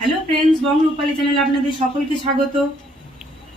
Hello friends बंग Rupali channel आपनादेर सकलके स्वागत।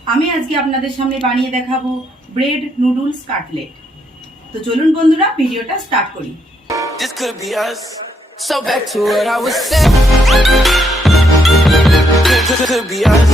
आमी आजके आपनादेर सामने बानिये देखाबो ब्रेड नुडल्स काटलेट। तो चलुन बंधुरा भिडियोटा स्टार्ट करी। This could be us. So back to what I was saying. This could be us.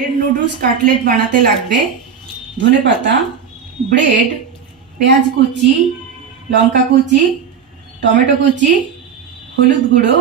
Bread noodles cutlet बनाते लागबे धने पाता, ब्रेड, पेঁয়াজ कुचि, लंका कुचि, टमेटो कुचि, हलुद गुड़ो,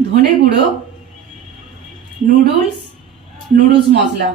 धने गुड़ो, नुडल्स मसला।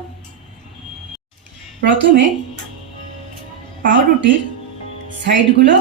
प्रथमे पाउरुटिर साइडगुलो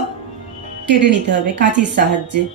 केटे निते हबे काँचिर साहाज्ये।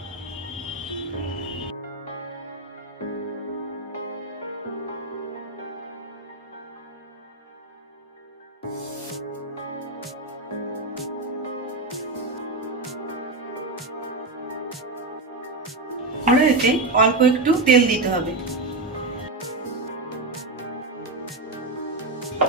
কড়াইতে অল্প একটু তেল দিতে হবে।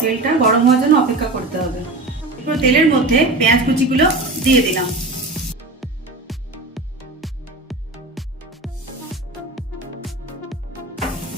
তেলটা গরম হওয়ার জন্য অপেক্ষা করতে হবে। এরপর তেলের মধ্যে পেঁয়াজ কুচিগুলো দিয়ে দিলাম।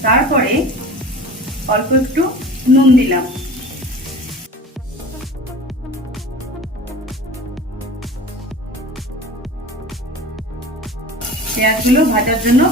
তারপরে অল্প একটু নুন দিলাম। পেঁয়াজগুলো ভাজার জন্য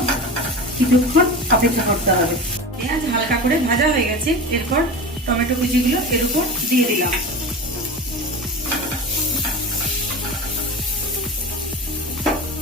কিছুক্ষণ অপেক্ষা করতে হবে। পেঁয়াজ হালকা করে ভাজা হয়ে গেছে। এরপর টমেটো কুচিগুলো এর উপর দিয়ে দিলাম।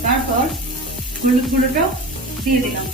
তারপর হলুদ গুঁড়োটাও দিয়ে দিলাম,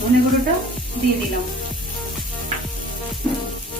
ধনে গুঁড়োটাও দিয়ে দিলাম,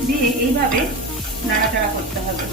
দিয়ে এইভাবে নাড়াচাড়া করতে হবে।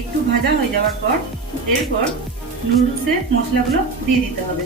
একটু ভাজা হয়ে যাওয়ার পর এরপর নুডলসের মশলাগুলো দিয়ে দিতে হবে।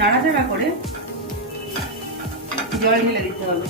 নাড়াচাড়া করে জল ঢেলে দিতে হবে।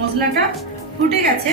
মশলাটা ফুটে গেছে।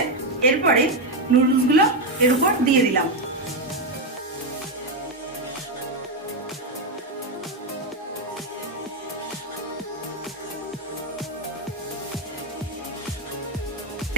এরপরে নুডলস গুলো এর উপর দিয়ে দিলাম।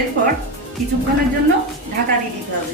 এরপর কিছুক্ষণের জন্য ঢাকা দিয়ে দিতে হবে।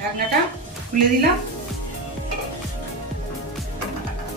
ঢাকনাটা খুলে দিলাম।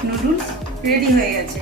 নুডলস রেডি হয়ে গেছে।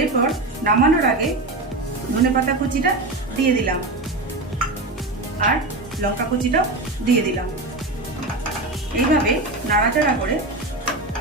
এরপর নামানোর আগে ধনেপাতা কুচিটা দিয়ে দিলাম আর লঙ্কা কুচিটাও দিয়ে দিলাম। এইভাবে নাড়াচাড়া করে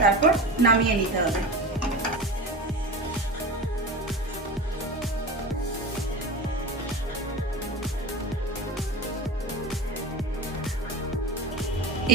তারপর নামিয়ে নিতে হবে।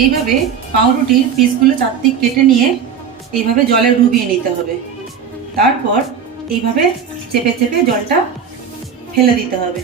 এইভাবে পাউরুটির পিসগুলো চারদিক কেটে নিয়ে এইভাবে জলে ডুবিয়ে নিতে হবে। তারপর এইভাবে চেপে চেপে জলটা ফেলে দিতে হবে।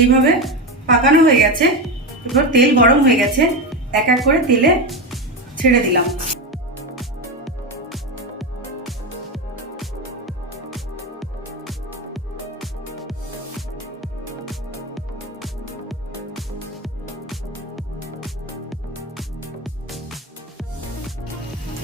এইভাবে পাকানো হয়ে গেছে। এবার তেল গরম হয়ে গেছে। এক এক করে তেলে ছেড়ে দিলাম।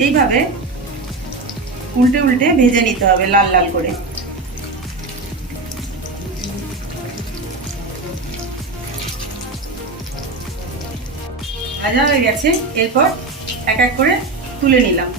এইভাবে উল্টে উল্টে ভেজে নিতে হবে লাল লাল করে। ভাজা হয়ে গেছে। এরপর এক এক করে তুলে নিলাম।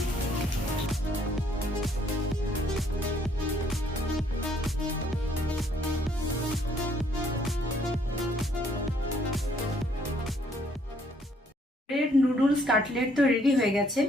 ব্রেড নুডলস কাটলেট তো রেডি হয়ে গেছে।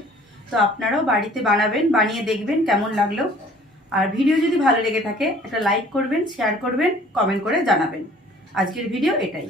তো আপনারাও বাড়িতে বানাবেন, বানিয়ে দেখবেন কেমন লাগলো। আর ভিডিও যদি ভালো লেগে থাকে একটা লাইক করবেন, শেয়ার করবেন, কমেন্ট করে জানাবেন। আজকের ভিডিও এটাই।